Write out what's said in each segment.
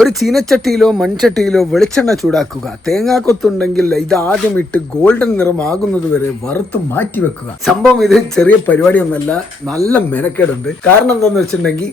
ഒരു ചീനച്ചട്ടിയിലോ മൺചട്ടിയിലോ വെളിച്ചെണ്ണ ചൂടാക്കുക. തേങ്ങാക്കൊത്തുണ്ടെങ്കിൽ ഇത് ആദ്യം ഇട്ട് ഗോൾഡൻ നിറമാകുന്നത് വരെ വറുത്ത് മാറ്റി വെക്കുക. സംഭവം ഇത് ചെറിയ പരിപാടിയൊന്നല്ല, നല്ല മെനക്കേടുണ്ട്. കാരണം എന്താന്ന് വെച്ചിട്ടുണ്ടെങ്കിൽ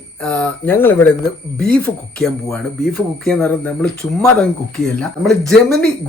ഞങ്ങൾ ഇവിടെ നിന്ന് ബീഫ് കുക്ക് ചെയ്യാൻ പോവാണ്. ബീഫ് കുക്ക് ചെയ്യാന്ന് പറഞ്ഞാൽ നമ്മൾ ചുമ്മാ തന്നെ കുക്ക് ചെയ്യല്ല, നമ്മൾ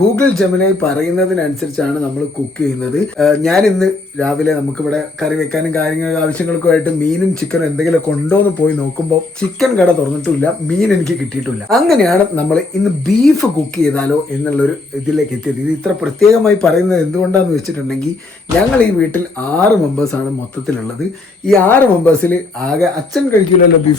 ഗൂഗിൾ ജെമിനി പറയുന്നതിനനുസരിച്ചാണ് നമ്മൾ കുക്ക് ചെയ്യുന്നത്. ഞാൻ ഇന്ന് രാവിലെ നമുക്കിവിടെ കറി വെക്കാനും ആവശ്യങ്ങൾക്കും ആയിട്ട് മീനും ചിക്കനും എന്തെങ്കിലും കൊണ്ടോന്ന് പോയി നോക്കുമ്പോൾ ചിക്കൻ കട തുറന്നിട്ടില്ല, മീൻ എനിക്ക് കിട്ടിയിട്ടില്ല. അങ്ങനെയാണ് നമ്മൾ ഇന്ന് ബീഫ് കുക്ക് ചെയ്താലോ എന്നുള്ളൊരു ഇതിലേക്ക് എത്തിയത്. ഇത് ഇത്ര പ്രത്യേകമായി പറയുന്നത് എന്തുകൊണ്ടാന്ന് വെച്ചിട്ടുണ്ടെങ്കിൽ ഞങ്ങൾ ഈ വീട്ടിൽ 6 മെമ്പേഴ്സാണ് മൊത്തത്തിലുള്ളത്. ഈ 6 മെമ്പേഴ്സിൽ ആകെ അച്ഛൻ കഴിക്കില്ലല്ലോ ബീഫ്,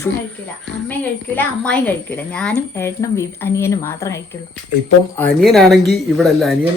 അമ്മയും കഴിക്കില്ല, അമ്മായും കഴിക്കില്ല, ഞാനും ഏട്ടനും അനിയനും മാത്രം കഴിക്കുള്ളൂ. ഇപ്പം അനിയനാണെങ്കിൽ ഇവിടെ അല്ല, അനിയൻ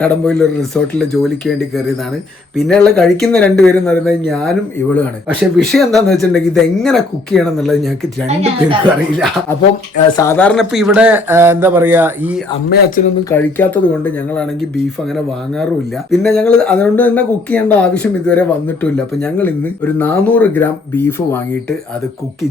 കടമ്പയിലൊരു റിസോർട്ടിലെ ജോലിക്ക് വേണ്ടി കയറിയതാണ്. പിന്നെയുള്ള കഴിക്കുന്ന രണ്ടുപേരും എന്ന് പറയുന്നത് ഞാനും ഇവളുമാണ്. പക്ഷെ വിഷയം എന്താന്ന് വെച്ചിട്ടുണ്ടെങ്കിൽ ഇത് എങ്ങനെ കുക്ക് ചെയ്യണം എന്നുള്ളത് ഞങ്ങൾക്ക് രണ്ടുപേർക്കും അറിയില്ല. അപ്പം സാധാരണ ഇപ്പൊ ഇവിടെ എന്താ പറയാ, ഈ അമ്മയും അച്ഛനൊന്നും കഴിക്കാത്തത് കൊണ്ട് ഞങ്ങളാണെങ്കിൽ ബീഫ് അങ്ങനെ വാങ്ങാറുമില്ല. പിന്നെ ഞങ്ങൾ അതുകൊണ്ട് തന്നെ കുക്ക് ചെയ്യേണ്ട ആവശ്യം ഇതുവരെ വന്നിട്ടില്ല. അപ്പൊ ഞങ്ങൾ ഇന്ന് ഒരു 400 ഗ്രാം ബീഫ് വാങ്ങിയിട്ട് അത്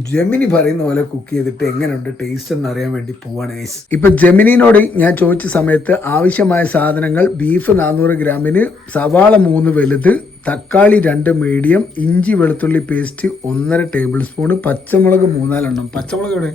ജെമിനി പറയുന്ന പോലെ കുക്ക് ചെയ്തിട്ട് എങ്ങനെയുണ്ട് ടേസ്റ്റ് എന്ന് അറിയാൻ വേണ്ടി പോവാണ് ഗൈസ്. ഇപ്പൊ ജെമിനിനോട് ഞാൻ ചോദിച്ച സമയത്ത് ആവശ്യമായ സാധനങ്ങൾ: ബീഫ് 400 ഗ്രാമിന്, സവാള 3 വലുത്, തക്കാളി 2 മീഡിയം, ഇഞ്ചി വെളുത്തുള്ളി പേസ്റ്റ് 1.5 ടേബിൾ സ്പൂൺ, പച്ചമുളക് 3-4 പച്ചമുളക് എവിടെ?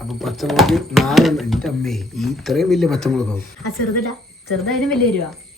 അപ്പൊ പച്ചമുളക് 4. എന്റെ അമ്മേ, ഈ ഇത്രയും വലിയ പച്ചമുളകോ?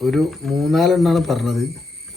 ഒരു 3-4 പറഞ്ഞത്.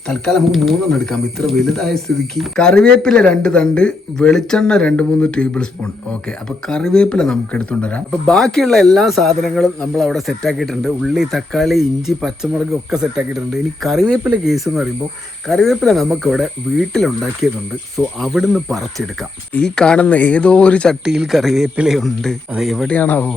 തൽക്കാലം നമുക്ക് 3 എടുക്കാം, ഇത്ര വലുതായ സ്ഥിതിക്ക്. കറിവേപ്പില 2 തണ്ട്, വെളിച്ചെണ്ണ 2-3 ടേബിൾ സ്പൂൺ. ഓക്കെ, അപ്പൊ കറിവേപ്പില നമുക്ക് എടുത്തുകൊണ്ടുവരാം. അപ്പൊ ബാക്കിയുള്ള എല്ലാ സാധനങ്ങളും നമ്മൾ അവിടെ സെറ്റാക്കിയിട്ടുണ്ട്. ഉള്ളി, തക്കാളി, ഇഞ്ചി, പച്ചമുളക് ഒക്കെ സെറ്റാക്കിയിട്ടുണ്ട്. ഇനി കറിവേപ്പില കേസ് എന്ന് പറയുമ്പോൾ കറിവേപ്പില നമുക്കിവിടെ വീട്ടിലുണ്ടാക്കിയതുണ്ട്. സോ അവിടുന്ന് പറിച്ചെടുക്കാം. ഈ കാണുന്ന ഏതോ ഒരു ചട്ടിയിൽ കറിവേപ്പിലയുണ്ട്. അത് എവിടെയാണാവോ?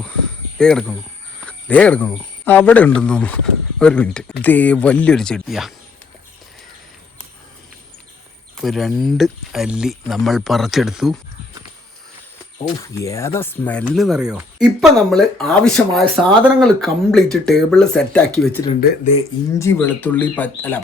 കിടക്കുന്നു അവിടെ ഉണ്ടെന്ന് തോന്നുന്നു. ഒരു മിനിറ്റ്, ഇതേ വലിയൊരു ചട്ടിയാ. 2 അല്ലി നമ്മൾ പറിച്ചെടുത്തു. ഏതാ സ്മെല്ല് എന്നറിയോ? ഇപ്പൊ നമ്മൾ ആവശ്യമായ സാധനങ്ങൾ കംപ്ലീറ്റ് ടേബിളിൽ സെറ്റാക്കി വെച്ചിട്ടുണ്ട്. ഇഞ്ചി വെളുത്തുള്ളി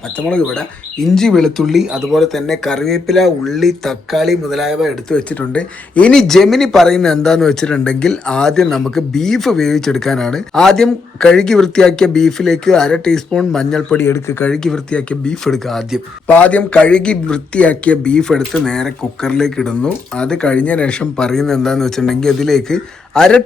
പച്ചമുളക് ഇവിടെ, ഇഞ്ചി വെളുത്തുള്ളി, അതുപോലെ തന്നെ കറിവേപ്പില, ഉള്ളി, തക്കാളി മുതലായവ എടുത്തു വെച്ചിട്ടുണ്ട്. ഇനി ജെമിനി പറയുന്നത് എന്താന്ന് വെച്ചിട്ടുണ്ടെങ്കിൽ ആദ്യം നമുക്ക് ബീഫ് വേവിച്ചെടുക്കാനാണ്. ആദ്യം കഴുകി വൃത്തിയാക്കിയ ബീഫിലേക്ക് 1/2 ടീസ്പൂൺ മഞ്ഞൾപ്പൊടി എടുക്കുക. കഴുകി വൃത്തിയാക്കിയ ബീഫ് എടുക്കുക ആദ്യം. അപ്പൊ ആദ്യം കഴുകി വൃത്തിയാക്കിയ ബീഫ് എടുത്ത് നേരെ കുക്കറിലേക്ക് ഇടുന്നു. അത് കഴിഞ്ഞ ശേഷം പറയുന്നത് എന്താന്ന് വെച്ചിട്ടുണ്ടെങ്കിൽ അതിലേക്ക് 1/2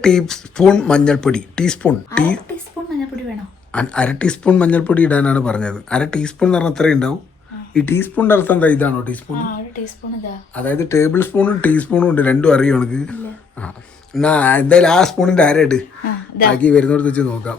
ടീസ്പൂൺ മഞ്ഞൾപ്പൊടി. 1/2 ടീസ്പൂൺ മഞ്ഞൾപ്പൊടി ഇടാനാണ് പറഞ്ഞത്. 1/2 ടീസ്പൂൺ എന്ന് പറഞ്ഞാൽ അത്രയും ഉണ്ടാവും. ഈ ടീസ്പൂണിന്റെ അർത്ഥം എന്താ? ഇതാണോ ടീസ്പൂൺ? അതായത് ടേബിൾ സ്പൂണും ടീസ്പൂണും ഉണ്ട്, രണ്ടും അറിയോ എനിക്ക്? എന്നാ എന്തായാലും ആ സ്പൂണിന്റെ 1/2 ഇട്, ബാക്കി വരുന്നോടത്ത് വെച്ച് നോക്കാം.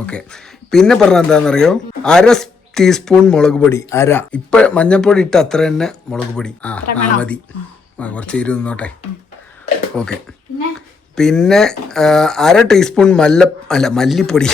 ഓക്കെ. പിന്നെ പറഞ്ഞ എന്താണെന്നറിയോ? 1/2 ടീസ്പൂൺ മുളക് പൊടി. 1/2. ഇപ്പൊ മഞ്ഞൾപ്പൊടി ഇട്ട് അത്ര തന്നെ മുളക് പൊടി. മതി, കുറച്ച് ഇരുന്നോട്ടെ. ഓക്കെ. പിന്നെ 1/2 ടീസ്പൂൺ മല്ലിപ്പൊടി.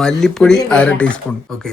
മല്ലിപ്പൊടി 1/2 ടീസ്പൂൺ. ഓക്കെ,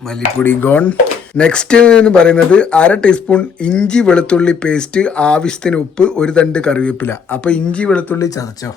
മല്ലിപ്പൊടി ഗോൺ. നെക്സ്റ്റ് എന്ന് പറയുന്നത് 1/2 ടീസ്പൂൺ ഇഞ്ചി വെളുത്തുള്ളി പേസ്റ്റ്, ആവശ്യത്തിന് ഉപ്പ്, 1 തണ്ട് കറിവേപ്പില. അപ്പൊ ഇഞ്ചി വെളുത്തുള്ളി ചതച്ചോ?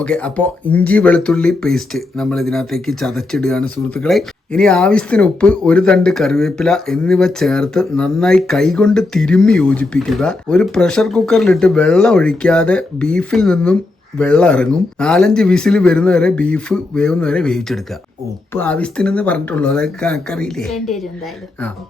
ഓക്കെ, അപ്പോൾ ഇഞ്ചി വെളുത്തുള്ളി പേസ്റ്റ് നമ്മൾ ഇതിനകത്തേക്ക് ചതച്ചിടുകയാണ് സുഹൃത്തുക്കളെ. ഇനി ആവശ്യത്തിന് ഉപ്പ്, 1 തണ്ട് കറിവേപ്പില എന്നിവ ചേർത്ത് നന്നായി കൈകൊണ്ട് തിരുമ്മി യോജിപ്പിക്കുക. ഒരു പ്രഷർ കുക്കറിലിട്ട് വെള്ളം ഒഴിക്കാതെ ബീഫിൽ നിന്നും വെള്ളം ഇറങ്ങും. 4-5 വിസിൽ വരുന്നവരെ ബീഫ് വേവുന്നവരെ വേവിച്ചെടുക്കുക. ഉപ്പ് ആവശ്യത്തിനെന്ന് പറഞ്ഞിട്ടുള്ളൂ, അതൊക്കെ അറിയില്ലേ?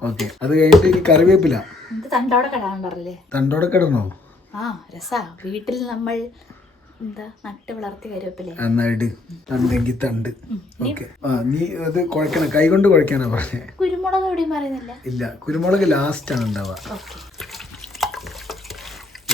ഓക്കെ. അത് കഴിഞ്ഞിട്ട് ഈ കറിവേപ്പില തണ്ടോടെ കിടണോ? വീട്ടിൽ നമ്മൾ നട്ട് വളർത്തി കരുവേപ്പില നന്നായിട്ട് തണ്ടെങ്കിൽ തണ്ട്. ഓക്കെ. നീ അത് കുഴക്കണം, കൈ കൊണ്ട് കുഴക്കാനാ പറഞ്ഞേ. കുരുമുളക് എവിടെയും പറയുന്നില്ല. ഇല്ല, കുരുമുളക് ലാസ്റ്റ് ആണ് ഉണ്ടാവുക.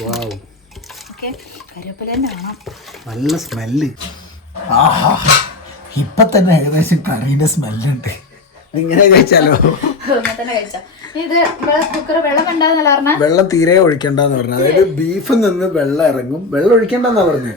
വാവ്, കരുവേപ്പില തന്നെ വേണം. നല്ല സ്മെല്ല്. ആഹാ, ഇപ്പൊ തന്നെ ഏകദേശം കറീന്റെ സ്മെല്ലുണ്ട്. ഇങ്ങനെ കഴിച്ചാലോ? വെള്ളം തീരെ ഒഴിക്കണ്ടെന്ന് പറഞ്ഞു. അതായത് ബീഫിൽ നിന്ന് വെള്ളം ഇറങ്ങും. വെള്ളം ഒഴിക്കണ്ടെന്നാ പറഞ്ഞത്.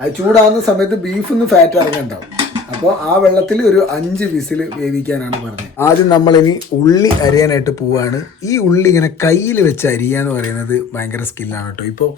അത് ചൂടാകുന്ന സമയത്ത് ബീഫിൽ നിന്ന് ഫാറ്റ് ഇറങ്ങണ്ടാവും. അപ്പോൾ ആ വെള്ളത്തിൽ ഒരു 5 വിസിൽ വേവിക്കാനാണ് പറഞ്ഞത്. ആദ്യം നമ്മളിനി ഉള്ളി അരിയാനായിട്ട് പോവാണ്. ഈ ഉള്ളി ഇങ്ങനെ കയ്യിൽ വെച്ച് അരിയാന്ന് പറയുന്നത് ഭയങ്കര സ്കില്ലാണ് കേട്ടോ. ഇപ്പോൾ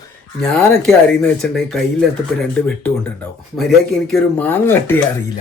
ഞാനൊക്കെ അരിയെന്ന് വെച്ചിട്ടുണ്ടെങ്കിൽ കയ്യിലെത്തപ്പോൾ 2 വെട്ട് കൊണ്ടുണ്ടാവും. മര്യാദക്ക് എനിക്കൊരു മാങ്ങ കട്ടി അറിയില്ല.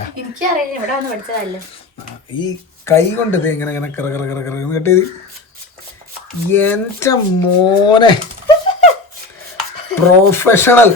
ഈ കൈ കൊണ്ട് ഇത് ഇങ്ങനെ കറ കട്ട് ചെയ്ത് എന്റെ മോനെ പ്രൊഫഷണൽ.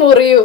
മുറിയൂ.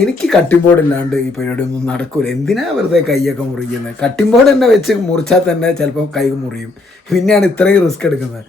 എനിക്ക് കട്ടിംഗ് ബോർഡ് ഇല്ലാണ്ട് ഈ പരിപാടി ഒന്നും നടക്കൂല. എന്തിനാ വെറുതെ കൈയൊക്കെ മുറിക്കുന്നത്? കട്ടിംഗ് ബോർഡ് തന്നെ വെച്ച് മുറിച്ചാൽ തന്നെ ചിലപ്പോൾ കൈ മുറിയും. പിന്നെയാണ് ഇത്രയും റിസ്ക് എടുക്കുന്നത്.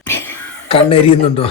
കണ്ണരിയുന്നുണ്ടോ?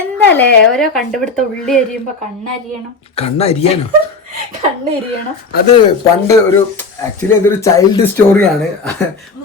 എന്താലേ ഓരോ കണ്ടുപിടുത്ത. ഉള്ളി അരിയുമ്പോ കണ്ണരിയണം. കണ്ണരിയാനോ? കണ്ണെരിയണം. അത് പണ്ട് ഒരു ആക്ച്വലി അതൊരു ചൈൽഡ് സ്റ്റോറിയാണ്.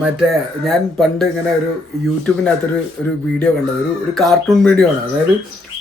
മറ്റേ ഞാൻ പണ്ട് ഇങ്ങനെ ഒരു യൂട്യൂബിനകത്തൊരു വീഡിയോ കണ്ടത്, ഒരു കാർട്ടൂൺ വീഡിയോ ആണ്. അതായത്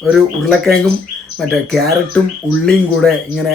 ഒരു ഉരുളക്കിഴങ്ങും മറ്റേ ക്യാരറ്റും ഉള്ളിയും കൂടെ ഇങ്ങനെ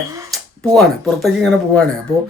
പോവാണ്, പുറത്തേക്ക് ഇങ്ങനെ പോവാണ്. അപ്പോൾ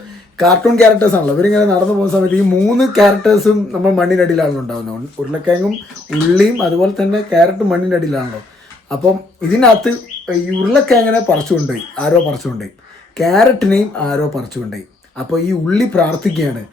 കാർട്ടൂൺ ക്യാരക്ടേഴ്സ് ആണല്ലോ ഇവരിങ്ങനെ നടന്നു പോകുന്ന സമയത്ത് ഈ 3 ക്യാരക്ടേഴ്സും നമ്മൾ മണ്ണിനടിയിലാണല്ലോ ഉണ്ടാകുന്നത്. ഉരുളക്കിഴങ്ങും ഉള്ളിയും അതുപോലെ തന്നെ ക്യാരറ്റും മണ്ണിനടിയിലാണല്ലോ. അപ്പം ഇതിനകത്ത് ഈ ഉരുളക്കിഴങ്ങിനെ പറിച്ചുകൊണ്ടുപോയി, ആരോ പറിച്ചുകൊണ്ടുപോയി. ക്യാരറ്റിനെയും ആരോ പറിച്ചുകൊണ്ടുപോയി. അപ്പോൾ ഈ ഉള്ളി പ്രാർത്ഥിക്കുകയാണ്,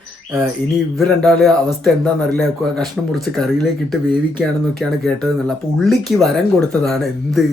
ഇനി ഇവർ രണ്ടാളുടെ അവസ്ഥ എന്താണെന്നറിയില്ല, കഷ്ണം മുറിച്ച് കറിയിലേക്ക് ഇട്ട് വേവിക്കുകയാണെന്നൊക്കെയാണ് കേട്ടതെന്നുള്ള. അപ്പോൾ ഉള്ളിക്ക് വരം കൊടുത്തതാണ് എന്ത്?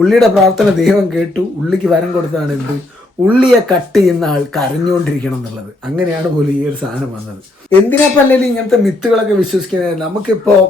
ഉള്ളിയുടെ പ്രാർത്ഥന ദൈവം കേട്ടു. ഉള്ളിക്ക് വരം കൊടുത്തതാണ് എന്ത്? ഉള്ളിയെ കട്ട് ചെയ്യുന്ന ആൾ കരഞ്ഞുകൊണ്ടിരിക്കണം എന്നുള്ളത്. അങ്ങനെയാണ് പോലും ഈ ഒരു സാധനം വന്നത്. എന്തിനാപ്പം അല്ലെങ്കിൽ ഇങ്ങനത്തെ മിത്തുകളൊക്കെ വിശ്വസിക്കുന്നത്? നമുക്കിപ്പോൾ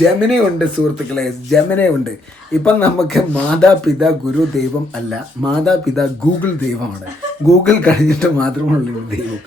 ജെമിനി ഉണ്ട് സുഹൃത്തുക്കളെ, ജെമിനി ഉണ്ട്. ഇപ്പം നമുക്ക് മാതാപിതാ ഗുരു ദൈവം അല്ല, മാതാപിതാ ഗൂഗിൾ ദൈവമാണ്. ഗൂഗിൾ കഴിഞ്ഞിട്ട് മാത്രമുള്ളൊരു ദൈവം.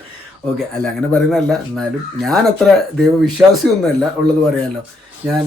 ഓക്കെ, അല്ല അങ്ങനെ പറയുന്നതല്ല, എന്നാലും ഞാൻ അത്ര ദൈവവിശ്വാസിയൊന്നുമല്ല, ഉള്ളത് പറയാമല്ലോ. ഞാൻ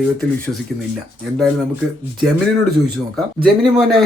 ദൈവത്തിൽ വിശ്വസിക്കുന്നില്ല. എന്തായാലും നമുക്ക് ജെമിനിനോട് ചോദിച്ചു നോക്കാം. ജെമിനി മോനെ,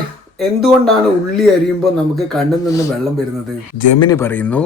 എന്തുകൊണ്ടാണ് ഉള്ളി അരിയുമ്പോൾ നമുക്ക് കണ്ണിൽ നിന്ന് വെള്ളം വരുന്നത്? ജെമിനി പറയുന്നു,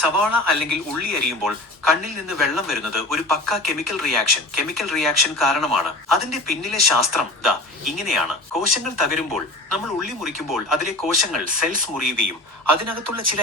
സവാള അല്ലെങ്കിൽ ഉള്ളി അരിയുമ്പോൾ കണ്ണിൽ നിന്ന് വെള്ളം വരുന്നത് ഒരു പക്ക കെമിക്കൽ റിയാക്ഷൻ കാരണമാണ്. അതിന്റെ പിന്നിലെ ശാസ്ത്രം ഇങ്ങനെയാണ്. കോശങ്ങൾ തകരുമ്പോൾ നമ്മൾ ഉള്ളി മുറിക്കുമ്പോൾ അതിലെ കോശങ്ങൾ സെൽസ് മുറിയുകയും അതിനകത്തുള്ള ചില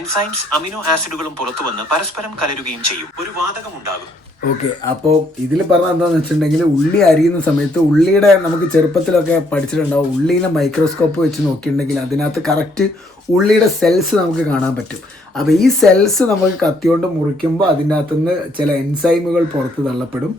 എൻസൈംസ് അമിനോ ആസിഡുകളും പുറത്തുവന്ന് പരസ്പരം കലരുകയും ചെയ്യും. ഒരു വാതകം ഉണ്ടാകും. ഓക്കെ, അപ്പോൾ ഇതിൽ പറഞ്ഞാൽ എന്താണെന്ന് വെച്ചിട്ടുണ്ടെങ്കിൽ ഉള്ളി അരിയുന്ന സമയത്ത് ഉള്ളിയുടെ നമുക്ക് ചെറുപ്പത്തിലൊക്കെ പഠിച്ചിട്ടുണ്ടാവും, ഉള്ളീനെ മൈക്രോസ്കോപ്പ് വെച്ച് നോക്കിയിട്ടുണ്ടെങ്കിൽ അതിനകത്ത് കറക്റ്റ് ഉള്ളിയുടെ സെൽസ് നമുക്ക് കാണാൻ പറ്റും. അപ്പോൾ ഈ സെൽസ് നമുക്ക് കത്തിയോണ്ട് മുറിക്കുമ്പോൾ അതിൻ്റെ അകത്തുനിന്ന് ചില എൻസൈമുകൾ പുറത്ത് തള്ളപ്പെടും.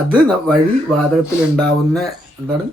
അത് വഴി വാതകത്തിലുണ്ടാവുന്ന എന്താണ്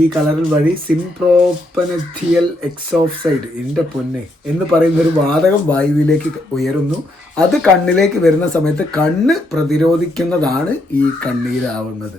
ഈ കളറിൽ വഴി സിംപ്രോപ്പനഥിയൽ എക്സോക്സൈഡ്, എൻ്റെ പൊന്നെ എന്ന് പറയുന്നൊരു വാതകം വായുവിലേക്ക് ഉയരുന്നു. അത് കണ്ണിലേക്ക് വരുന്ന സമയത്ത് കണ്ണ് പ്രതിരോധിക്കുന്നതാണ് ഈ കണ്ണീരാവുന്നത്.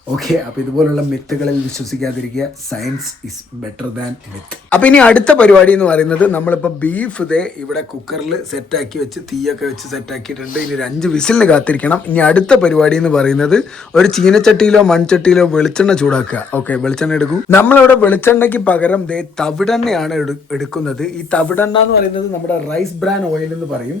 ഓക്കെ, അപ്പോൾ ഇതുപോലുള്ള മിത്തുകളിൽ വിശ്വസിക്കാതിരിക്കുക. Science is better than myth. അപ്പോൾ ഇനി അടുത്ത പരിപാടി എന്ന് പറയുന്നത്, നമ്മളിപ്പോൾ ബീഫ് ഇവിടെ കുക്കറിൽ സെറ്റാക്കി വെച്ച് തീയൊക്കെ വെച്ച് സെറ്റാക്കിയിട്ടുണ്ട്. ഇനി ഒരു 5 വിസിലിന് കാത്തിരിക്കണം. ഇനി അടുത്ത പരിപാടി എന്ന് പറയുന്നത് ഒരു ചീനച്ചട്ടിയിലോ മൺചട്ടിയിലോ വെളിച്ചെണ്ണ ചൂടാക്കുക. ഓക്കെ, വെളിച്ചെണ്ണ എടുക്കും. നമ്മളിവിടെ വെളിച്ചെണ്ണയ്ക്ക് പകരം തവിടെണ്ണയാണ് എടുക്കുന്നത്. ഈ തവിടെണ്ണ എന്ന് പറയുന്നത് നമ്മുടെ റൈസ് ബ്രാൻ ഓയിൽ എന്ന് പറയും.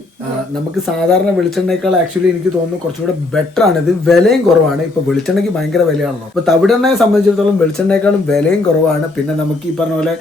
നമുക്ക് സാധാരണ വെളിച്ചെണ്ണയേക്കാൾ ആക്ച്വലി എനിക്ക് തോന്നുന്നു കുറച്ചുകൂടെ ബെറ്റർ ആണ്. ഇത് വിലയും കുറവാണ്. ഇപ്പോൾ വെളിച്ചെണ്ണയ്ക്ക് ഭയങ്കര വിലയാണല്ലോ. അപ്പോൾ തവിടെണ്ണയെ സംബന്ധിച്ചിടത്തോളം വെളിച്ചെണ്ണയേക്കാളും വിലയും കുറവാണ്. പിന്നെ നമുക്ക് ഈ പറഞ്ഞ പോലെ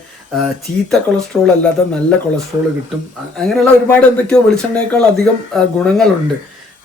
ചീത്ത കൊളസ്ട്രോൾ അല്ലാത്ത നല്ല കൊളസ്ട്രോൾ കിട്ടും. അങ്ങനെയുള്ള ഒരുപാട് എന്തൊക്കെയോ വെളിച്ചെണ്ണയേക്കാൾ അധികം ഗുണങ്ങളുണ്ട്.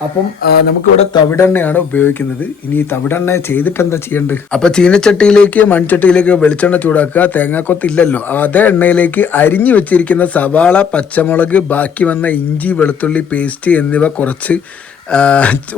അപ്പം നമുക്കിവിടെ തവിടെണ്ണയാണ് ഉപയോഗിക്കുന്നത്. ഇനി തവിടെണ്ണ ചെയ്തിട്ട് എന്താ ചെയ്യേണ്ടത്? അപ്പോൾ ചീനച്ചട്ടിയിലേക്ക് മൺചട്ടിയിലേക്ക് വെളിച്ചെണ്ണ ചൂടാക്കുക. തേങ്ങാക്കൊത്തില്ലല്ലോ, അതേ എണ്ണയിലേക്ക് അരിഞ്ഞു വെച്ചിരിക്കുന്ന സവാള, പച്ചമുളക്, ബാക്കി വന്ന ഇഞ്ചി, വെളുത്തുള്ളി പേസ്റ്റ് എന്നിവ കുറച്ച്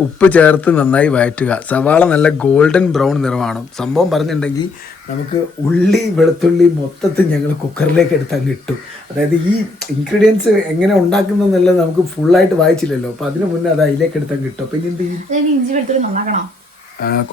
ഉപ്പ് ചേർത്ത് നന്നായി വഴറ്റുക. സവാള നല്ല ഗോൾഡൻ ബ്രൗൺ നിറമാണ്. സംഭവം പറഞ്ഞിട്ടുണ്ടെങ്കിൽ നമുക്ക് ഉള്ളി വെളുത്തുള്ളി മൊത്തത്തിൽ ഞങ്ങൾ കുക്കറിലേക്ക് എടുത്താൽ കിട്ടും. അതായത് ഈ ഇൻഗ്രീഡിയൻസ് എങ്ങനെ ഉണ്ടാക്കുന്നതെന്നുള്ളത് നമുക്ക് ഫുള്ളായിട്ട് വായിച്ചില്ലല്ലോ. അപ്പോൾ അതിന് മുന്നേ അത് അതിലേക്ക് എടുത്താൽ കിട്ടും. അപ്പോൾ ഇനി എന്ത് ചെയ്യും?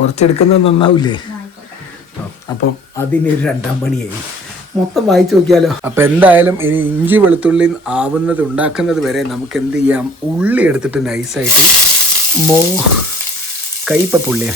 കുറച്ചെടുക്കുന്നത് നന്നാവില്ലേ? അപ്പം അതിന് ഒരു 2ാം പണിയായി. മൊത്തം വായിച്ചു നോക്കിയാലോ. അപ്പം എന്തായാലും ഇനി ഇഞ്ചി വെളുത്തുള്ളി ഉണ്ടാക്കുന്നത് വരെ നമുക്ക് എന്ത് ചെയ്യാം? ഉള്ളി എടുത്തിട്ട് നൈസായിട്ട് കൈപ്പുള്ളി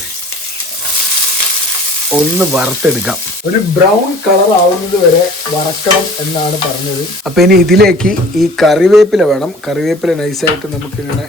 ഒന്ന് വറുത്തെടുക്കാം. ഒരു ബ്രൗൺ കളർ ആവുന്നത് വരെ വറക്കണം എന്നാണ് പറഞ്ഞത്. അപ്പം ഇനി ഇതിലേക്ക് ഈ കറിവേപ്പില വേണം. കറിവേപ്പില നൈസായിട്ട് നമുക്കിങ്ങനെ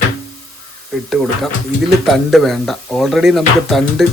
ഇട്ട് കൊടുക്കാം. ഇതിൽ തണ്ട് വേണ്ട. ഓൾറെഡി നമുക്ക് തണ്ട്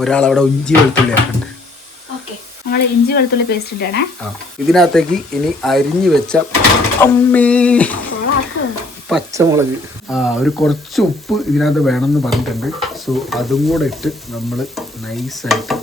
ഒരാളവിടെ ഇഞ്ചി വെളുത്തുള്ളി ആക്കുന്നുണ്ട്. ഇഞ്ചി വെളുത്തുള്ളി പേസ്റ്റ് ഇടണേ. ഇതിനകത്തേക്ക് ഇനി അരിഞ്ഞു വെച്ച പച്ചമുളക്, ഒരു കുറച്ച് ഉപ്പ് ഇതിനകത്ത് വേണമെന്ന് പറഞ്ഞിട്ടുണ്ട്. സോ അതും കൂടെ ഇട്ട് നമ്മൾ നൈസായിട്ട്,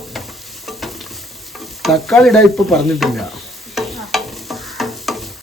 തക്കാളി ഇടാൻ ഇപ്പോൾ പറഞ്ഞിട്ടില്ല.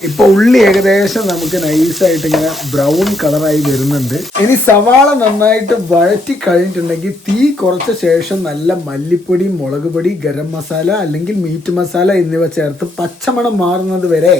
ഇപ്പോൾ ഉള്ളി ഏകദേശം നമുക്ക് നൈസായിട്ട് ഇങ്ങനെ ബ്രൗൺ കളറായി വരുന്നുണ്ട്. ഇനി സവാള നന്നായിട്ട് വഴറ്റി കഴിഞ്ഞിട്ടുണ്ടെങ്കിൽ തീ കുറച്ച ശേഷം നല്ല മല്ലിപ്പൊടി, മുളക് പൊടി, ഗരം മസാല അല്ലെങ്കിൽ മീറ്റ് മസാല എന്നിവ ചേർത്ത് പച്ചമണം മാറുന്നത് വരെ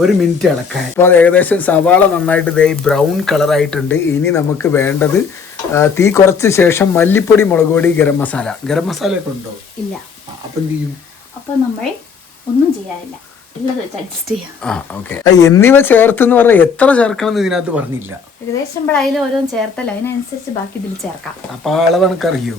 1 മിനിറ്റ് ഇളക്കാൻ. അപ്പോൾ ഏകദേശം സവാള നന്നായിട്ട് ദേ ബ്രൗൺ കളറായിട്ടുണ്ട്. ഇനി നമുക്ക് വേണ്ടത് തീ കുറച്ച് ശേഷം മല്ലിപ്പൊടി, മുളക് പൊടി, ഗരം മസാല ഒക്കെ ഉണ്ടോ? ഇല്ല. അപ്പം എന്ത് ചെയ്യും? അപ്പോൾ നമ്മൾ ഒന്നും ചെയ്യാനില്ല, ഉള്ളത് വെച്ച് അഡ്ജസ്റ്റ് ചെയ്യാം. ഓക്കെ. എന്നിവ ചേർത്തെന്ന് പറഞ്ഞാൽ എത്ര ചേർക്കണം എന്ന് ഇതിനകത്ത് പറഞ്ഞില്ല. ഏകദേശം നമ്മൾ അതിൽ ഓരോന്ന് ചേർത്തല്ലോ, അതിനനുസരിച്ച് ബാക്കി ഇതിൽ ചേർക്കാം. അപ്പൊ അളവ് കണക്കറിയോ?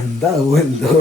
എന്താവോ എന്തോ.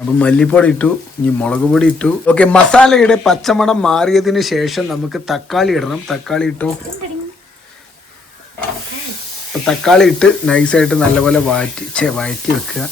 അപ്പം മല്ലിപ്പൊടി ഇട്ടു, ഇനി മുളക് പൊടി ഇട്ടു. ഓക്കെ, മസാലയുടെ പച്ചമണം മാറിയതിന് ശേഷം നമുക്ക് തക്കാളി ഇടണം. തക്കാളി ഇട്ടു. തക്കാളി ഇട്ട് നൈസായിട്ട് നല്ലപോലെ വഴറ്റി വെക്കുക.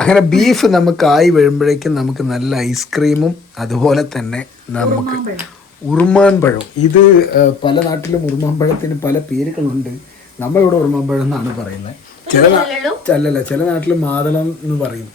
അങ്ങനെ ബീഫ് നമുക്ക് ആയി വരുമ്പോഴേക്കും നമുക്ക് നല്ല ഐസ്ക്രീമും അതുപോലെ തന്നെ നമുക്ക് ഉറുമാൻപഴം. ഇത് പല നാട്ടിലും ഉറുമാൻപഴത്തിന് പല പേരുകളുണ്ട്. നമ്മളിവിടെ ഉറുമാൻപഴം എന്നാണ് പറയുന്നത്. ചില നാട്ടിൽ മാതളം എന്ന് പറയും,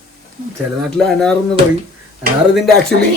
ചില നാട്ടിൽ അനാർ എന്ന് പറയും. അനാർ ഇതിൻ്റെ ആക്ച്വലി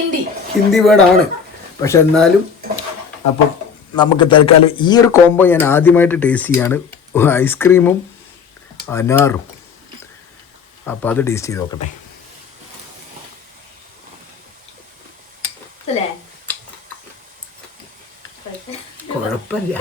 ഹിന്ദി വേർഡാണ്. പക്ഷെ എന്നാലും അപ്പം നമുക്ക് തൽക്കാലം ഈ ഒരു കോംബോ ഞാൻ ആദ്യമായിട്ട് ടേസ്റ്റ് ചെയ്യാണ്, ഐസ്ക്രീമും അനാറും. അപ്പോൾ അത് ടേസ്റ്റ് ചെയ്ത് നോക്കട്ടെ. കുഴപ്പമില്ല.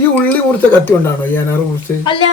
ഈ ഉള്ളി മുറിച്ച കത്തി കൊണ്ടാണോ ഈ അനാറ് മുറിച്ച്? അല്ല,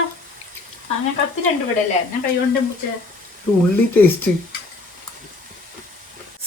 കത്തി രണ്ടുപേടല്ലേ, ഞാൻ കൈകൊണ്ട് മുറിച്ച ഉള്ളി ടേസ്റ്റ്.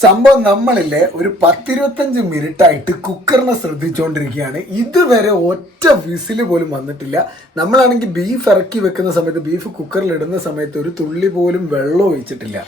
സംഭവം നമ്മളില്ലേ ഒരു 10-25 മിനിറ്റ് ആയിട്ട് കുക്കറിനെ ശ്രദ്ധിച്ചുകൊണ്ടിരിക്കുകയാണ്. ഇതുവരെ ഒറ്റ വിസിൽ പോലും വന്നിട്ടില്ല. നമ്മളാണെങ്കിൽ ബീഫ് ഇറക്കി വെക്കുന്ന സമയത്ത്, ബീഫ് കുക്കറിൽ ഇടുന്ന സമയത്ത് ഒരു തുള്ളി പോലും വെള്ളം ഒഴിച്ചിട്ടില്ല.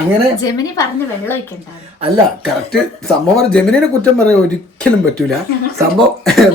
അങ്ങനെ ജെമിനി പറഞ്ഞ് വെള്ളം ഒഴിക്കണ്ട. അല്ല, കറക്റ്റ് സംഭവം. ജെമിനിനെ കുറ്റം പറയാൻ ഒരിക്കലും പറ്റൂല. സംഭവം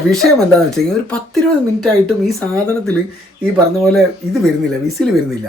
വിഷയം എന്താണെന്ന് വെച്ച് കഴിഞ്ഞാൽ ഒരു 10-20 മിനിറ്റ് ആയിട്ടും ഈ സാധനത്തിൽ ഈ പറഞ്ഞ പോലെ ഇത് വരുന്നില്ല, വിസിൽ വരുന്നില്ല.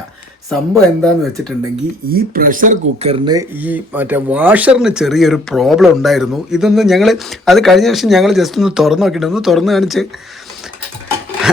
സംഭവം എന്താന്ന് വെച്ചിട്ടുണ്ടെങ്കിൽ ഈ പ്രഷർ കുക്കറിന് ഈ മറ്റേ വാഷറിന് ചെറിയൊരു പ്രോബ്ലം ഉണ്ടായിരുന്നു. ഇതൊന്ന് ഞങ്ങൾ അത് കഴിഞ്ഞ ശേഷം ഞങ്ങൾ ജസ്റ്റ് ഒന്ന് തുറന്നു നോക്കിയിട്ട് തുറന്ന് കാണിച്ച്.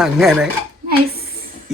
അങ്ങനെ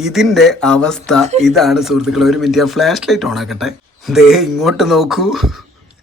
ഇതിൻ്റെ അവസ്ഥ ഇതാണ് സുഹൃത്തുക്കളെ. 1 മിനിറ്റ്, ഫ്ലാഷ് ലൈറ്റ് ഓൺ ആക്കട്ടെ. ദേ ഇങ്ങോട്ട് നോക്കൂ,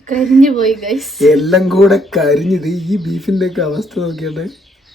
കരിഞ്ഞു പോയി ഗൈസ്. എല്ലാം കൂടെ കരിഞ്ഞത്. ഈ ബീഫിൻ്റെ ഒക്കെ അവസ്ഥ നോക്കിയാട്ടെ.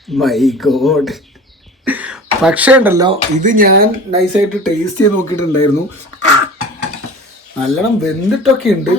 My God. പക്ഷേ ഉണ്ടല്ലോ, ഇത് ഞാൻ നൈസായിട്ട് ടേസ്റ്റ് ചെയ്ത് നോക്കിയിട്ടുണ്ടായിരുന്നു. നല്ലോണം വെന്തിട്ടൊക്കെ ഉണ്ട്.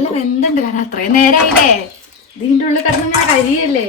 അത്രയും നേരമായില്ലേ ഇതിന്റെ ഉള്ളിൽ കിടന്ന കരിയല്ലേ.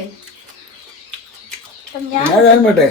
ഞാൻ വേട്ടെ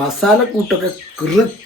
മസാല കൂട്ടൊക്കെ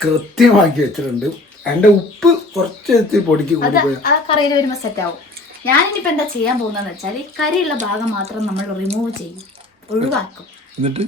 കൃത്യമാക്കി വെച്ചിട്ടുണ്ട്. എൻ്റെ ഉപ്പ് കുറച്ച് പൊടിക്ക് കൂടി ആ കറിയിൽ വരുമ്പോൾ സെറ്റ് ആവും. ഞാനിനിപ്പോ എന്താ ചെയ്യാൻ പോകുന്നതെന്ന് വെച്ചാൽ ഈ കരിയുള്ള ഭാഗം മാത്രം നമ്മൾ റിമൂവ് ചെയ്യും, ഒഴിവാക്കും. എന്നിട്ട്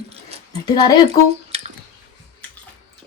കറി വെക്കൂ.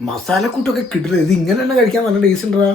മസാലക്കൂട്ടൊക്കെ കിട്ടില്ല. ഇത് ഇങ്ങനെ തന്നെ കഴിക്കാൻ നല്ല ടേസ്റ്റ് ഉണ്ടാ.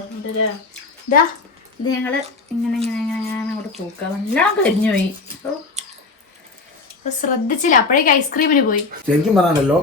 ഇത് ഞങ്ങള് ഇങ്ങനെ ഇങ്ങനെ ഇങ്ങനെ അങ്ങോട്ട് പൂക്കുക. നല്ലോണം കരിഞ്ഞു പോയി. ശ്രദ്ധിച്ചില്ല, അപ്പോഴേക്ക് ഐസ്ക്രീമിന് പോയി. ശരിക്കും പറയാനല്ലോ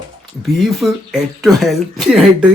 ബീഫ് ഏറ്റവും ഹെൽത്തി ആയിട്ട്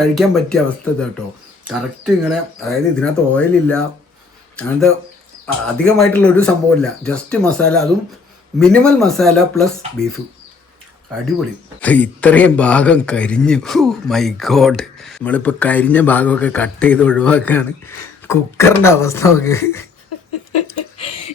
കഴിക്കാൻ പറ്റിയ അവസ്ഥ കേട്ടോ. കറക്റ്റ് ഇങ്ങനെ, അതായത് ഇതിനകത്ത് ഓയിലില്ല, അങ്ങനത്തെ അധികമായിട്ടുള്ള ഒരു സംഭവമില്ല. ജസ്റ്റ് മസാല, അതും മിനിമൽ മസാല പ്ലസ് ബീഫ്. അടിപൊളി. ഇത്രയും ഭാഗം കരിഞ്ഞു. My God. നമ്മളിപ്പോൾ കരിഞ്ഞ ഭാഗമൊക്കെ കട്ട് ചെയ്ത് ഒഴിവാക്കാണ്. കുക്കറിൻ്റെ അവസ്ഥ ഒക്കെ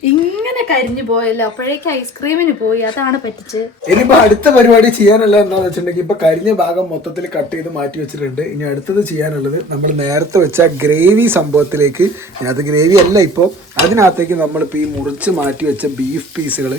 ഇങ്ങനെ കരിഞ്ഞു പോയല്ലോ, അപ്പോഴേക്ക് ഐസ്ക്രീമിന് പോയി. അതാണ് പറ്റിച്ച്. ഇനിയിപ്പോ അടുത്ത പരിപാടി ചെയ്യാനുള്ളത് എന്താണെന്ന് വെച്ചിട്ടുണ്ടെങ്കിൽ ഇപ്പൊ കരിഞ്ഞ ഭാഗം മൊത്തത്തിൽ കട്ട് ചെയ്ത് മാറ്റി വെച്ചിട്ടുണ്ട്. ഇനി അടുത്തത് ചെയ്യാനുള്ളത് നമ്മൾ നേരത്തെ വെച്ച ഗ്രേവി സംഭവത്തിലേക്ക്, അത് ഗ്രേവി അല്ല ഇപ്പോൾ, അതിനകത്തേക്ക് നമ്മളിപ്പോൾ ഈ മുറിച്ച് മാറ്റി വെച്ച ബീഫ് പീസുകൾ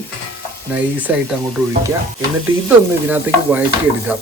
നൈസായിട്ട് അങ്ങോട്ട് ഒഴിക്കുക. എന്നിട്ട് ഇതൊന്ന് ഇതിനകത്തേക്ക് വഴറ്റിയെടുക്കാം.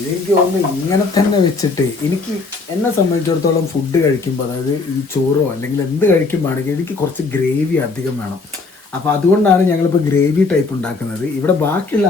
ഇതെനിക്ക് തോന്നുന്നു ഇങ്ങനെ തന്നെ വെച്ചിട്ട്, എനിക്ക് എന്നെ സംബന്ധിച്ചിടത്തോളം ഫുഡ് കഴിക്കുമ്പോൾ, അതായത് ഈ ചോറോ അല്ലെങ്കിൽ എന്ത് കഴിക്കുമ്പോഴാണെങ്കിൽ എനിക്ക് കുറച്ച് ഗ്രേവി അധികം വേണം. അപ്പോൾ അതുകൊണ്ടാണ് ഞങ്ങളിപ്പോൾ ഗ്രേവി ടൈപ്പ് ഉണ്ടാക്കുന്നത്. ഇവിടെ ബാക്കിയുള്ള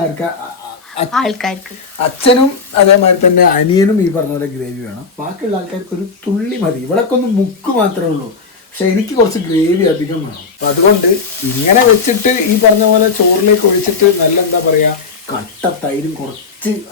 ആൾക്കാർക്ക്, അച്ഛനും അതേമാതിരി തന്നെ അനിയനും ഈ പറഞ്ഞ പോലെ ഗ്രേവി വേണം. ബാക്കിയുള്ള ആൾക്കാർക്ക് ഒരു തുള്ളി മതി. ഇവിടൊക്കെ ഒന്ന് മുക്ക് മാത്രമേ ഉള്ളൂ, പക്ഷെ എനിക്ക് കുറച്ച് ഗ്രേവി അധികം വേണം. അപ്പം അതുകൊണ്ട് ഇങ്ങനെ വെച്ചിട്ട് ഈ പറഞ്ഞ പോലെ ചോറിലേക്ക് ഒഴിച്ചിട്ട് നല്ല എന്താ പറയുക, കട്ട തൈരും കുറച്ച്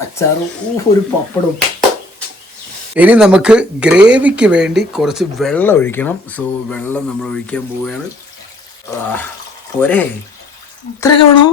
അച്ചാറും ഒരു പപ്പടവും. ഇനി നമുക്ക് ഗ്രേവിക്ക് വേണ്ടി കുറച്ച് വെള്ളം ഒഴിക്കണം. സോ വെള്ളം നമ്മൾ ഒഴിക്കാൻ പോവുകയാണ്. പോരേ, ഇത്രയൊക്കെ വേണോ?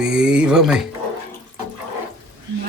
ദൈവമേ,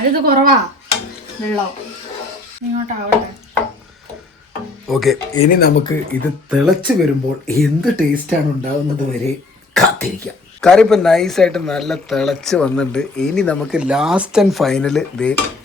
ഇത് കുറവാ വെള്ളം. ഓക്കെ, ഇനി നമുക്ക് ഇത് തിളച്ച് വരുമ്പോൾ എന്ത് ടേസ്റ്റാണ് ഉണ്ടാകുന്നത് വരെ കാത്തിരിക്കാം. കറി ഇപ്പം നൈസായിട്ട് നല്ല തിളച്ച് വന്നിട്ടുണ്ട്. ഇനി നമുക്ക് ലാസ്റ്റ് ആൻഡ് ഫൈനൽ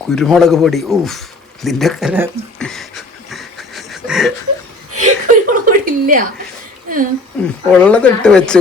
കുരുമുളക് പൊടി. ഊഫ്, ഇതിൻ്റെ കര കുരുമുളക് പൊടി ഇല്ല. ഉള്ളതിട്ട് വെച്ച്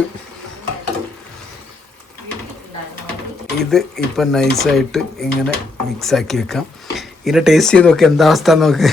ഇത് ഇപ്പം നൈസായിട്ട് ഇങ്ങനെ മിക്സാക്കി വെക്കാം. ഇതിനെ ടേസ്റ്റ് ചെയ്ത് നോക്ക്, എന്താ അവസ്ഥ നോക്ക്.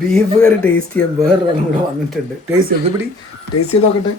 ബീഫ് കറി ടേസ്റ്റ് ചെയ്യാൻ വേറൊരാളും കൂടെ വന്നിട്ടുണ്ട്. ടേസ്റ്റ് ചെയ്ത് പിടി, ടേസ്റ്റ് ചെയ്ത് നോക്കട്ടെ.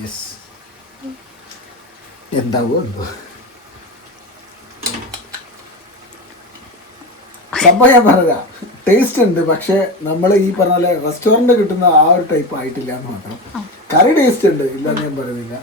യെസ്, എന്താവോ എന്തോ സംഭവം ഞാൻ പറഞ്ഞ ടേസ്റ്റ് ഉണ്ട്. പക്ഷെ നമ്മൾ ഈ പറഞ്ഞ പോലെ റെസ്റ്റോറൻറ്റ് കിട്ടുന്ന ആ ഒരു ടൈപ്പ് ആയിട്ടില്ല എന്ന് മാത്രം. കറി ടേസ്റ്റ് ഉണ്ട്, ഇല്ലാന്ന് ഞാൻ പറയുന്നില്ല.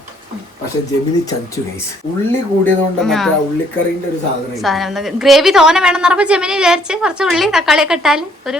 പക്ഷെ ജെമിനി ചതിച്ചു ഗൈസ്. ഉള്ളി കൂടിയത് കൊണ്ട് മറ്റേ ഉള്ളിക്കറിന്റെ ഒരു സാധനം, ഗ്രേവി തോനെ വേണം പറഞ്ഞപ്പോ ജെമിനി വിചാരിച്ച് കുറച്ച് ഉള്ളി തക്കാളിയൊക്കെ ഇട്ടാൽ ഒരു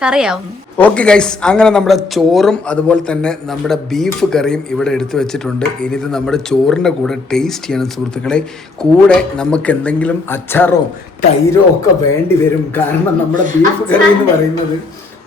കറിയാവും. ഓക്കെ ഗൈസ്, അങ്ങനെ നമ്മുടെ ചോറും അതുപോലെ തന്നെ നമ്മുടെ ബീഫ് കറിയും ഇവിടെ എടുത്തു വെച്ചിട്ടുണ്ട്. ഇനി ഇത് നമ്മുടെ ചോറിൻ്റെ കൂടെ ടേസ്റ്റ് ചെയ്യണം സുഹൃത്തുക്കളെ. കൂടെ നമുക്ക് എന്തെങ്കിലും അച്ചാറോ തൈരോ ഒക്കെ വേണ്ടി വരും. കാരണം നമ്മുടെ ബീഫ് കറി എന്ന് പറയുന്നത്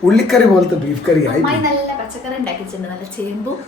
ഉള്ളിക്കറി പോലത്തെ ബീഫ് കറി ആയി. നല്ല പച്ചക്കറി ഉണ്ടാക്കിയിട്ടുണ്ട്, നല്ല ചേമ്പും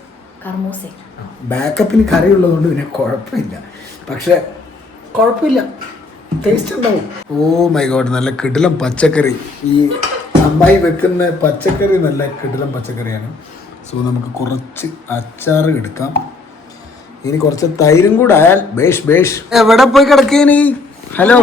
കർമൂസയും. ബാക്കപ്പിന് കറി ഉള്ളതുകൊണ്ട് പിന്നെ കുഴപ്പമില്ല. പക്ഷെ കുഴപ്പമില്ല, ടേസ്റ്റ് ഉണ്ടാവും. ഓ മൈ ഗോഡ്, നല്ല കിടിലം പച്ചക്കറി. ഈ അമ്മായി വെക്കുന്ന പച്ചക്കറി നല്ല കിടിലം പച്ചക്കറിയാണ്. സോ നമുക്ക് കുറച്ച് അച്ചാർ എടുക്കാം. ഇനി കുറച്ച് തൈരും കൂടെ ആയാൽ ബേഷ് ബേഷ്. എവിടെ പോയി കിടക്കേനി? ഹലോ,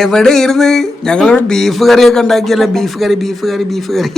എവിടെ ഇരുന്ന്? ഞങ്ങളിവിടെ ബീഫ് കറിയൊക്കെ ഉണ്ടാക്കിയല്ലേ. ബീഫ് കറി ബീഫ് കറി ബീഫ് കറി.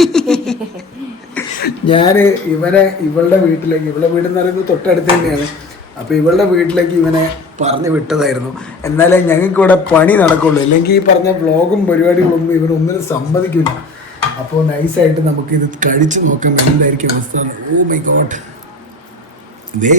ഞാൻ ഇവളുടെ വീട്ടിലേക്ക്, ഇവളുടെ വീടെന്ന് പറയുന്നത് തൊട്ടടുത്ത് തന്നെയാണ്. അപ്പോൾ ഇവളുടെ വീട്ടിലേക്ക് ഇവനെ പറഞ്ഞു വിട്ടതായിരുന്നു. എന്നാലേ ഞങ്ങൾക്ക് ഇവിടെ പണി നടക്കുള്ളൂ. അല്ലെങ്കിൽ ഈ പറഞ്ഞ വ്ളോഗും പരിപാടികളൊന്നും ഇവനൊന്നിനും സമ്മതിക്കില്ല. അപ്പോൾ നൈസായിട്ട് നമുക്കിത് കഴിച്ച് നോക്കാം എന്തായിരിക്കും അവസ്ഥ. ഓ മൈ ഗോഡ്,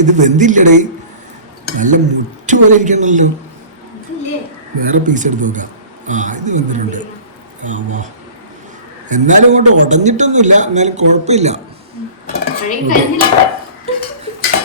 ഇത് വെന്തില്ലടേ, നല്ല മുറ്റു പോലെ ഇരിക്കണമല്ലോ. വേറെ പീസ് എടുത്ത് നോക്കാം. ഇത് വെന്തിട്ടുണ്ട്. വാ, എന്നാലും അങ്ങോട്ട് ഉടഞ്ഞിട്ടൊന്നുമില്ല, എന്നാലും കുഴപ്പമില്ല.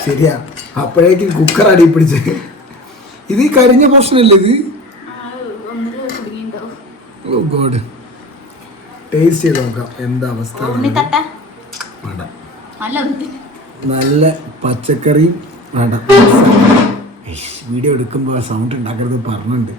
ശരിയാ, അപ്പോഴേക്കും കുക്കർ അടി പിടിച്ച്. ഇത് ഈ കരിഞ്ഞ പോർഷനല്ലേ ഇത്? ഓ ഗോഡ്, ടേസ്റ്റ് ചെയ്ത് നോക്കാം എന്താ അവസ്ഥ. നല്ല പച്ചക്കറിയും വീഡിയോ എടുക്കുമ്പോൾ സൗണ്ട് ഉണ്ടാക്കരുത് പറഞ്ഞിട്ടുണ്ട്.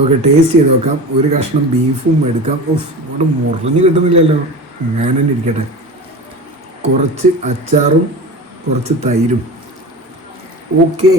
ഓക്കെ, ടേസ്റ്റ് ചെയ്ത് നോക്കാം. ഒരു കഷ്ണം ബീഫും എടുക്കാം. ഓഫ്, അങ്ങോട്ട് മുറിഞ്ഞ് കിട്ടുന്നില്ലല്ലോ. ഞാൻ തന്നെ ഇരിക്കട്ടെ. കുറച്ച് അച്ചാറും കുറച്ച് തൈരും. ഓക്കെ,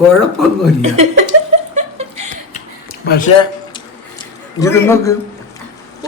കുഴപ്പമൊന്നുമില്ല. പക്ഷെ ഇത് നോക്ക്,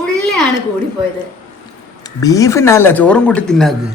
ഉള്ളിയാണ് കൂടിപ്പോയത്. ബീഫിനല്ല, ചോറും കൂട്ടി തിന്നാക്ക്.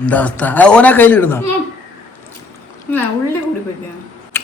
എന്താ അവസ്ഥ? ഓനാ കയ്യിലിടുന്ന ഉള്ളി കൂടിപ്പോയി.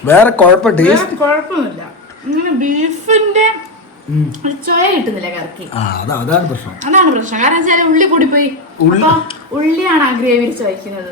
വേറെ കുഴപ്പമൊന്നുമില്ല. ഇങ്ങനെ ബീഫിന്റെ ചോയ കിട്ടുന്നില്ല കറക്കി. അതാണ് പ്രശ്നം. കാരണം വെച്ചാൽ ഉള്ളി കൂടിപ്പോയി. ഉള്ളിയാണ് ആ ഗ്രേവിയിൽ ചോദിക്കുന്നത്.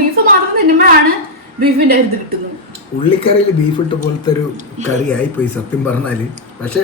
ബീഫ് മാത്രം തിന്നുമ്പോഴാണ് ബീഫിന്റെ ഇത് കിട്ടുന്നത്. ഉള്ളിക്കറിയിൽ ബീഫ് ഇട്ട പോലത്തെ ഒരു കറി ആയിപ്പോയി സത്യം പറഞ്ഞാല്. പക്ഷെ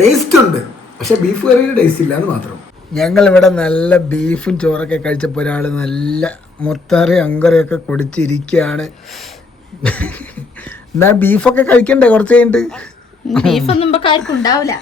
ടേസ്റ്റ് ഉണ്ട്, പക്ഷെ ബീഫ് കറിയുടെ ടേസ്റ്റ് ഇല്ല എന്ന് മാത്രം. ഞങ്ങളിവിടെ നല്ല ബീഫും ചോറൊക്കെ കഴിച്ചപ്പോൾ ഒരാൾ നല്ല മുത്താറി അങ്കറിയൊക്കെ കുടിച്ചിരിക്കുകയാണ്. എന്നാ ബീഫൊക്കെ കഴിക്കണ്ടേ കുറച്ച് കഴിഞ്ഞിട്ട്? ബീഫൊന്നും ആർക്കും ഉണ്ടാവില്ല.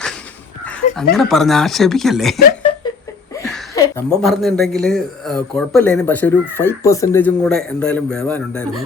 അങ്ങനെ പറഞ്ഞ ആക്ഷേപിക്കല്ലേ. സംഭവം പറഞ്ഞിട്ടുണ്ടെങ്കിൽ കുഴപ്പമില്ലേനും, പക്ഷെ ഒരു 5% കൂടെ എന്തായാലും വേവാനുണ്ടായിരുന്നു.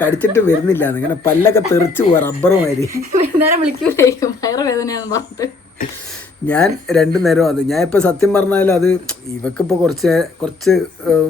കടിച്ചിട്ട് വരുന്നില്ല, ഇങ്ങനെ പല്ലൊക്കെ തെറിച്ച് പോവാ റബ്ബർ മാതിരി. ഞാൻ 2 നേരം അത് ഞാനിപ്പോൾ സത്യം പറഞ്ഞാൽ അത് ഇവക്കിപ്പോൾ കുറച്ച്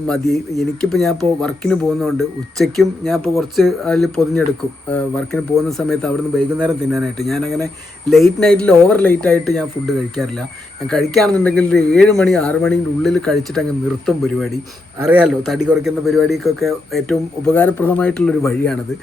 മതി. എനിക്കിപ്പോൾ ഞാനിപ്പോൾ വർക്കിന് പോകുന്നതുകൊണ്ട് ഉച്ചയ്ക്കും ഞാനിപ്പോൾ കുറച്ച് അതിൽ പൊതിഞ്ഞെടുക്കും. വർക്കിന് പോകുന്ന സമയത്ത് അവിടുന്ന് വൈകുന്നേരം തിന്നാനായിട്ട്. ഞാനങ്ങനെ ലേറ്റ് നൈറ്റിൽ ഓവർ ലേറ്റായിട്ട് ഞാൻ ഫുഡ് കഴിക്കാറില്ല. ഞാൻ കഴിക്കുകയാണെന്നുണ്ടെങ്കിൽ ഒരു 7 മണി 6 മണിൻ്റെ ഉള്ളിൽ കഴിച്ചിട്ട് അങ്ങ് നിർത്തും പരിപാടി. അറിയാമല്ലോ, തടി കുറയ്ക്കുന്ന പരിപാടിക്കൊക്കെ ഏറ്റവും ഉപകാരപ്രദമായിട്ടുള്ളൊരു വഴിയാണത്.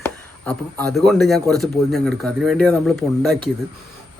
അപ്പം അതുകൊണ്ട് ഞാൻ കുറച്ച് പൊതിഞ്ഞങ്ങെടുക്കും. അതിനുവേണ്ടിയാണ് നമ്മളിപ്പോൾ ഉണ്ടാക്കിയത്.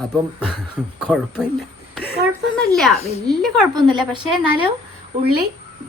അപ്പം കുഴപ്പമില്ല, വലിയ കുഴപ്പമൊന്നുമില്ല. പക്ഷെ എന്നാലും ഉള്ളി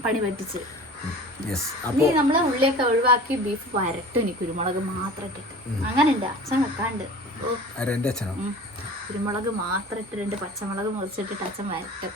പണി പറ്റിച്ച്. നമ്മള് ഉള്ളിയൊക്കെ ഒഴിവാക്കി ബീഫ് വരട്ടും. ഇനി കുരുമുളക് മാത്രം ഇട്ടിട്ട് അങ്ങനെ ഉണ്ട്. അച്ഛൻ വെക്കാണ്ട് കുരുമുളക് മാത്രം ഇട്ട് 2 പച്ചമുളക് മുറിച്ചിട്ടിട്ട് അച്ഛൻ വരട്ടും.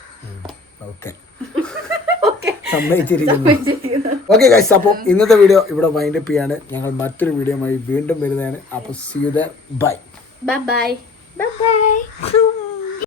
ഓക്കെ ഓക്കെ സമ്മതിച്ചിരിക്കുന്നു. ഓക്കെ ഗൈസ്, അപ്പോൾ ഇന്നത്തെ വീഡിയോ ഇവിടെ വൈൻഡപ്പ് ചെയ്യാണ്. ഞങ്ങൾ മറ്റൊരു വീഡിയോയുമായി വീണ്ടും വരുന്നതാണ്. അപ്പോൾ see you there. Bye bye bye bye by.